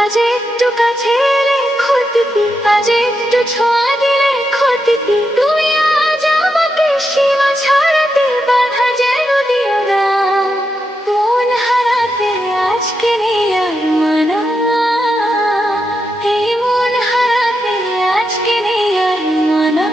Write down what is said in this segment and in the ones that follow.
আজ একটু কাছে এলে ক্ষতি কি, আজ একটু ছোঁয়া দিলে ক্ষতি কি, তুমি আজ আমাকে সীমা ছাড়াতে বাধা যেন দিও না। মন হারাতে আজকে নেই আর মানা, এই মন হারাতে আজকে নেই আর মানা।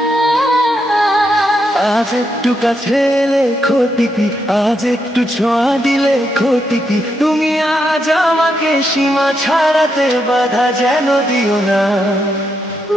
আজ একটু কাছে এলে ক্ষতি কি, আজ একটু ছোঁয়া দিলে ক্ষতি কি, তুমি আজ আমাকে সীমা ছাড়াতে বাধা যেন দিও না।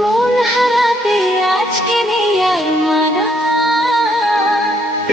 মন হারাতে আজকে নেই আর মানা,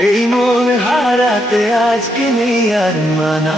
এই মন হারাতে আজকে নেই আর মানা।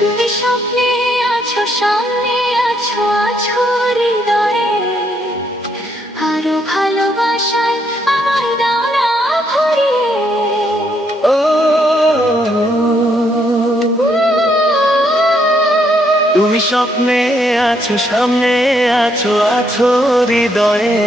তুমি স্বপ্নে আছো, সামনে আছো, আছো হৃদয়ে, আরো ভালোবাসায় আমায় দাও না ভরিয়ে। ও তুমি স্বপ্নে আছো, সামনে আছো, আছো হৃদয়ে,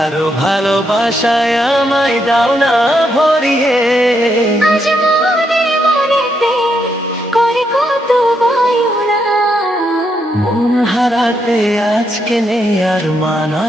আরো ভালোবাসায় আমায় দাও না ভরিয়ে। আজ মনে মনেতে করে কত বায়ুনা, মন হারাতে আজকে নেই আর মানা।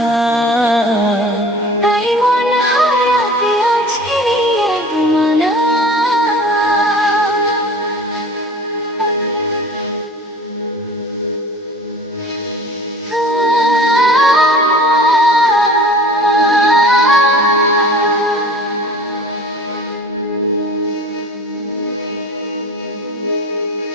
তাই মন হারাতে আজকে নেই আর মানা।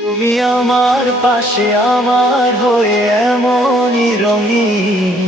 তুমি আমার পাশে, আমার হয়ে এমনই রঙিন,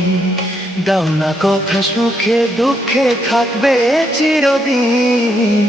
দাও না কথা সুখে দুঃখে থাকবে চিরদিন।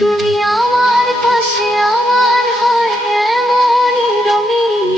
তুমি আমার পাশে, আমার হয়ে এমনই রঙিন,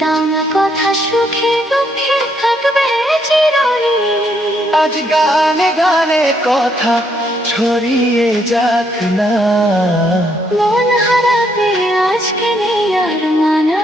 দাও না কথা সুখে দুঃখে থাকবে চিরদিন। আজ গানে গানে কথা ছড়িয়ে যাক না, মন হারাতে আজকে নেই আর মানা,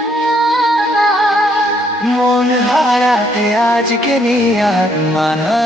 মন হারাতে আজকে নেই আর মানা।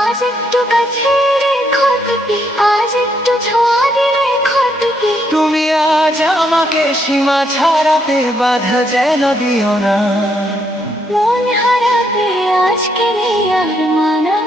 আজ একটু কাছে রেখো তুমি, আজ একটু ছোঁয়া দিলে ক্ষতি কি, তুমি আজ আমাকে সীমা ছাড়াতে বাধা যেন দিও না। মন হারাতে আজকে নেই আর মানা,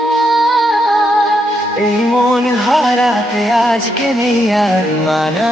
এই মন হারাতে আজকে নেই আর মানা।